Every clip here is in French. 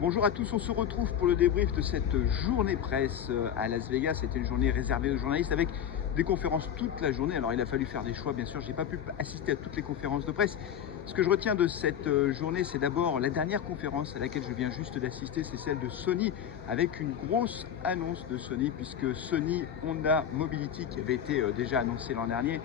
Bonjour à tous, on se retrouve pour le débrief de cette journée presse à Las Vegas. C'était une journée réservée aux journalistes avec des conférences toute la journée. Alors il a fallu faire des choix, bien sûr, je n'ai pas pu assister à toutes les conférences de presse. Ce que je retiens de cette journée, c'est d'abord la dernière conférence à laquelle je viens juste d'assister, c'est celle de Sony, avec une grosse annonce de Sony, puisque Sony Honda Mobility, qui avait été déjà annoncé l'an dernier,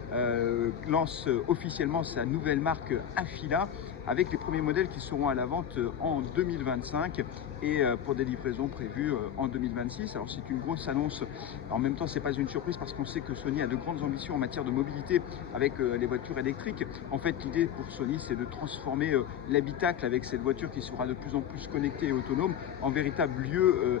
lance officiellement sa nouvelle marque Afeela avec les premiers modèles qui seront à la vente en 2025 et pour des livraisons prévues en 2026. Alors c'est une grosse annonce. En même temps, c'est pas une surprise parce qu'on sait que Sony a de grandes ambitions en matière de mobilité avec les voitures électriques. En fait, l'idée pour Sony, c'est de transformer l'habitacle avec cette voiture qui sera de plus en plus connectée et autonome en véritable lieu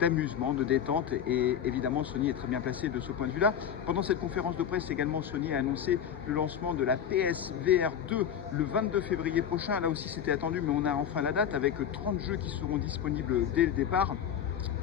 d'amusement, de détente. Et évidemment, Sony est très bien placé de ce point de vue-là. Pendant cette conférence de presse également, Sony a annoncé le lancement de la PSVR 2 le 22 février prochain. Là aussi, c'était attendu, mais on a enfin la date avec 30 jeux qui seront disponibles dès le départ.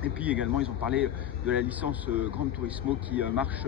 Et puis également, ils ont parlé de la licence Gran Turismo qui marche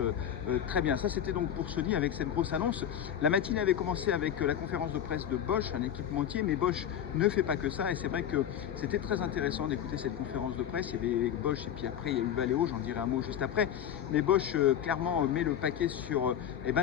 très bien. Ça, c'était donc pour Sony avec cette grosse annonce. La matinée avait commencé avec la conférence de presse de Bosch, un équipementier, mais Bosch ne fait pas que ça. Et c'est vrai que c'était très intéressant d'écouter cette conférence de presse. Il y avait Bosch et puis après, il y a eu Valeo, j'en dirai un mot juste après. Mais Bosch, clairement, met le paquet sur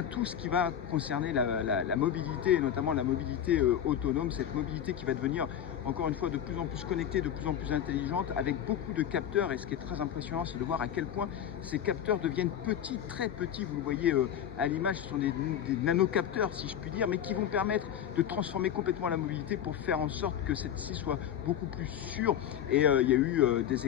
tout ce qui va concerner la mobilité, et notamment la mobilité autonome, cette mobilité qui va devenir, encore une fois, de plus en plus connectée, de plus en plus intelligente, avec beaucoup de capteurs. Et ce qui est très impressionnant, c'est de voir à quel point ces capteurs deviennent petits, très petits. Vous le voyez à l'image, ce sont des nanocapteurs, si je puis dire, mais qui vont permettre de transformer complètement la mobilité pour faire en sorte que celle-ci soit beaucoup plus sûre. Et il y a eu des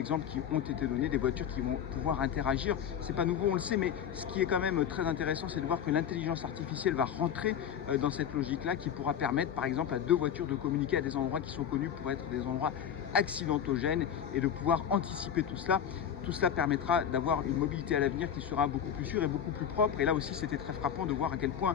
exemples qui ont été donnés, des voitures qui vont pouvoir interagir. C'est pas nouveau, on le sait, mais ce qui est quand même très intéressant, c'est de voir que l'intelligence artificielle va rentrer dans cette logique-là, qui pourra permettre, par exemple, à deux voitures de communiquer à des endroits qui sont connus pour être des endroits accidentogènes et de pouvoir anticiper tout cela. Tout cela permettra d'avoir une mobilité à l'avenir qui sera beaucoup plus sûre et beaucoup plus propre. Et là aussi, c'était très frappant de voir à quel point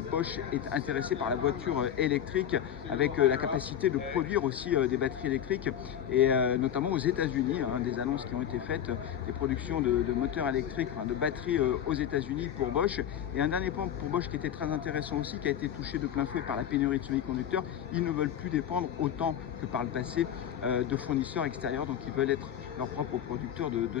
Bosch est intéressé par la voiture électrique, avec la capacité de produire aussi des batteries électriques, et notamment aux États-Unis, des annonces qui ont été faites, des productions de moteurs électriques, de batteries aux États-Unis pour Bosch. Et un dernier point pour Bosch qui était très intéressant aussi, qui a été touché de plein fouet par la pénurie de semi-conducteurs. Ils ne veulent plus dépendre autant que par le passé de fournisseurs extérieurs, donc ils veulent être leurs propres producteurs de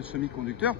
semi-conducteurs.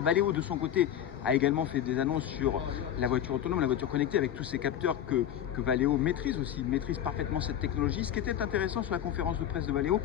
Valeo, de son côté, a également fait des annonces sur la voiture autonome, la voiture connectée, avec tous ces capteurs que Valeo maîtrise aussi, maîtrise parfaitement cette technologie. Ce qui était intéressant sur la conférence de presse de Valeo,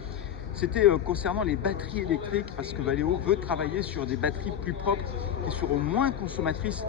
c'était concernant les batteries électriques, parce que Valeo veut travailler sur des batteries plus propres, qui seront moins consommatrices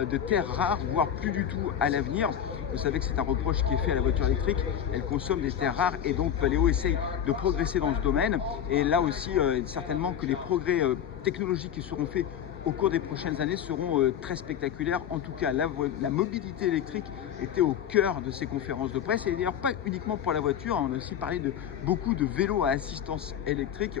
de terres rares, voire plus du tout à l'avenir. Vous savez que c'est un reproche qui est fait à la voiture électrique, elle consomme des terres rares, et donc Valeo essaye de progresser dans ce domaine. Et là aussi, certainement que les progrès technologiques qui seront faits au cours des prochaines années seront très spectaculaires. En tout cas, la mobilité électrique était au cœur de ces conférences de presse, et d'ailleurs pas uniquement pour la voiture, on a aussi parlé de beaucoup de vélos à assistance électrique,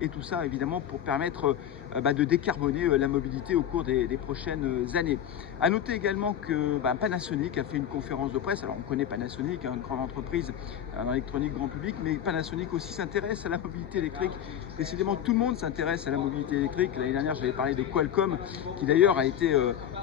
et tout ça évidemment pour permettre de décarboner la mobilité au cours des prochaines années. À noter également que Panasonic a fait une conférence de presse. Alors on connaît Panasonic, une grande entreprise en électronique grand public, mais Panasonic aussi s'intéresse à la mobilité électrique. Décidément, tout le monde s'intéresse à la mobilité électrique. L'année dernière, j'avais parlé de Qualcomm, qui d'ailleurs a été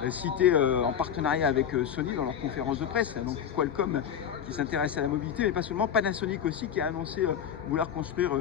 cité en partenariat avec Sony dans leur conférence de presse. Donc Qualcomm qui s'intéresse à la mobilité, mais pas seulement. Panasonic aussi, qui a annoncé vouloir construire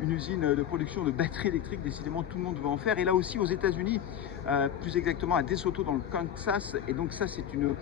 une usine de production de batteries électriques. Décidément, tout le monde veut en faire. Et là aussi, aux États-Unis, plus exactement à DeSoto dans le Kansas. Et donc ça, c'est une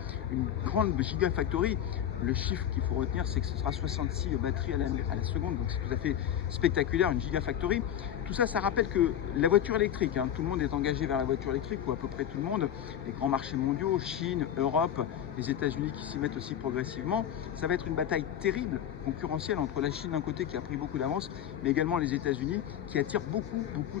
grande gigafactory. Le chiffre qu'il faut retenir, c'est que ce sera 66 batteries à la seconde, donc c'est tout à fait spectaculaire, une gigafactory. Tout ça, ça rappelle que la voiture électrique, tout le monde est engagé vers la voiture électrique, ou à peu près tout le monde. Les grands marchés mondiaux, Chine, Europe, les États-Unis qui s'y mettent aussi progressivement. Ça va être une bataille terrible, concurrentielle, entre la Chine d'un côté qui a pris beaucoup d'avance, mais également les États-Unis qui attirent beaucoup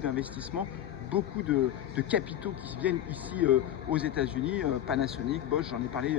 d'investissements, beaucoup de capitaux qui viennent ici aux États-Unis. Panasonic, Bosch, j'en ai parlé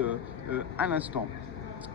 à l'instant.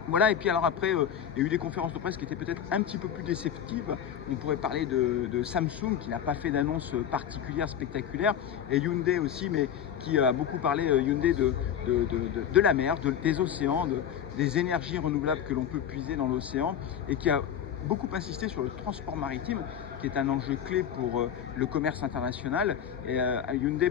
Voilà, et puis alors après, il y a eu des conférences de presse qui étaient peut-être un petit peu plus déceptives. On pourrait parler de Samsung, qui n'a pas fait d'annonce particulière, spectaculaire, et Hyundai aussi, mais qui a beaucoup parlé, Hyundai, de la mer, des océans, des énergies renouvelables que l'on peut puiser dans l'océan, et qui a beaucoup insisté sur le transport maritime, qui est un enjeu clé pour le commerce international. Et Hyundai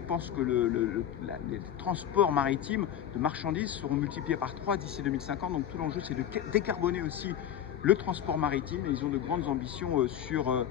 pense que les transports maritimes de marchandises seront multipliés par 3 d'ici 2050. Donc tout l'enjeu, c'est de décarboner aussi le transport maritime, et ils ont de grandes ambitions sur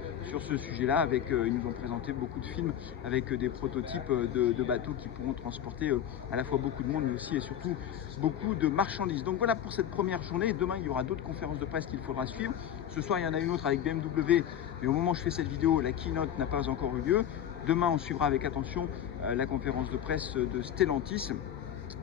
ce sujet-là. Ils nous ont présenté beaucoup de films avec des prototypes de bateaux qui pourront transporter à la fois beaucoup de monde, mais aussi et surtout beaucoup de marchandises. Donc voilà pour cette première journée. Demain, il y aura d'autres conférences de presse qu'il faudra suivre. Ce soir, il y en a une autre avec BMW, mais au moment où je fais cette vidéo, la keynote n'a pas encore eu lieu. Demain, on suivra avec attention la conférence de presse de Stellantis.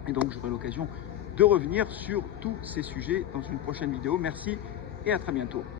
Et donc, j'aurai l'occasion de revenir sur tous ces sujets dans une prochaine vidéo. Merci et à très bientôt.